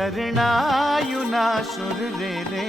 शरणायुना सुर रे रे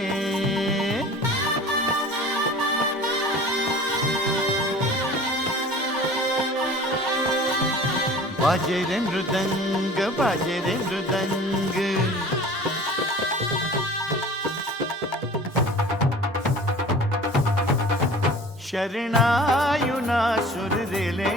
बाजे रे मृदंग बाजे रे मृदंग शरणायुना सुर रे ले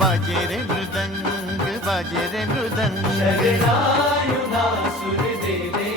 बाजे रे मृदंग बाजे रे मृदंग शरणायुना सुर रे ले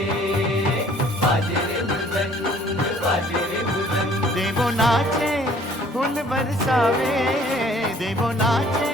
बाजे रे मृदंग बाजे रे मृदंग देवो नाचे फूल बरसावे देवो नाचे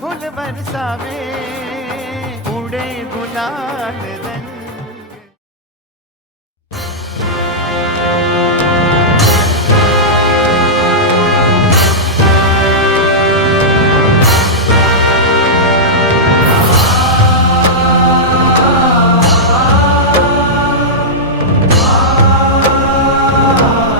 फूल बरसावे उड़े गुलाल रंग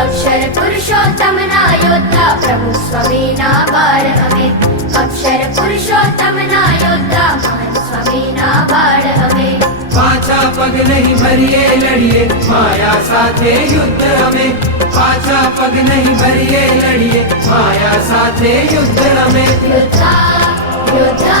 अक्षर पुरुषोत्तम ना योद्धा प्रभु स्वामी ना बाळ हमें अक्षर पुरुषोत्तम ना योद्धा महान स्वामी ना बाळ हमें पाछा पग नहीं भरिए लड़िए माया साथे युद्ध हमें पाछा पग नहीं भरिए लड़िए माया साथे युद्ध हमें योद्धा योद्धा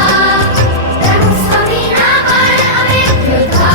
प्रभु स्वामी ना बाळ हमें योद्धा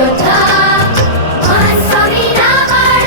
योद्धा महान स्वामी ना बाळ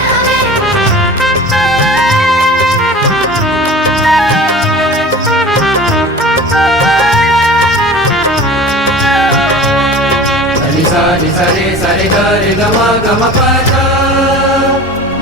निसा निसा रे सा रे ग रे ग म ग म प ध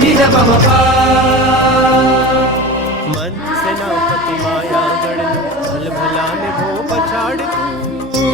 नि ध प म प मन सेनापति माया गण भल भला में भो पछाड़ तू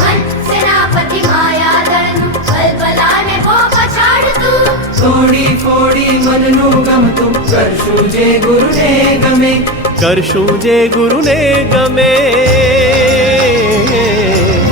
मन सेनापति माया दळनु बलबला ने भो पछाड़ तू तोड़ी फोड़ी मन नु गम तुम करशु जे गुरु ने गमे करशु जे गुरु ने गमे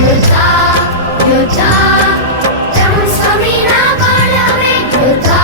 योद्धा योद्धा प्रभु स्वामी ना बाळ हमें योद्धा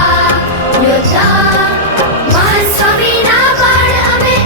योद्धा महान स्वामी ना बाळ हमें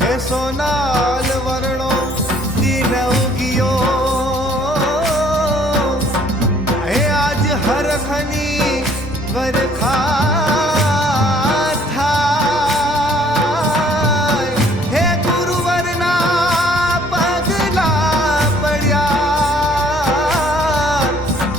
हे सोनाल वर्णो दीन उगियो हे आज हर खनी वरखा थाय हे गुरुवरना पगला पड्या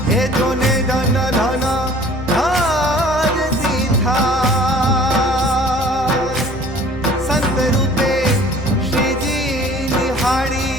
हे जोने धन धन धारती थाय संत रूपे श्रीजी निहाळी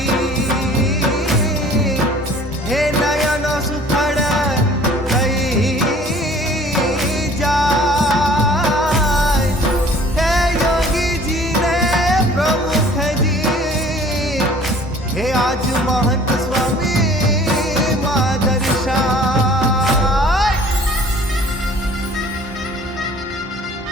हे नयन सुफळ થઈ જા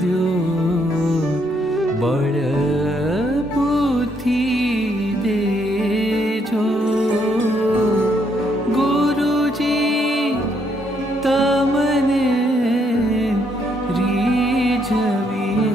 દ્યો બળ બુદ્ધિ દેજો ગુરુજી તમને રીઝવીએ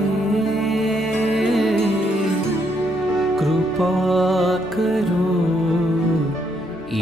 કૃપા કરો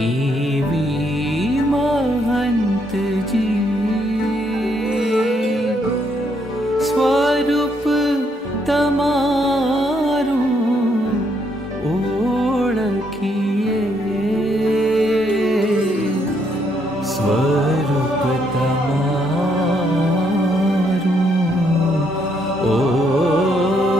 એ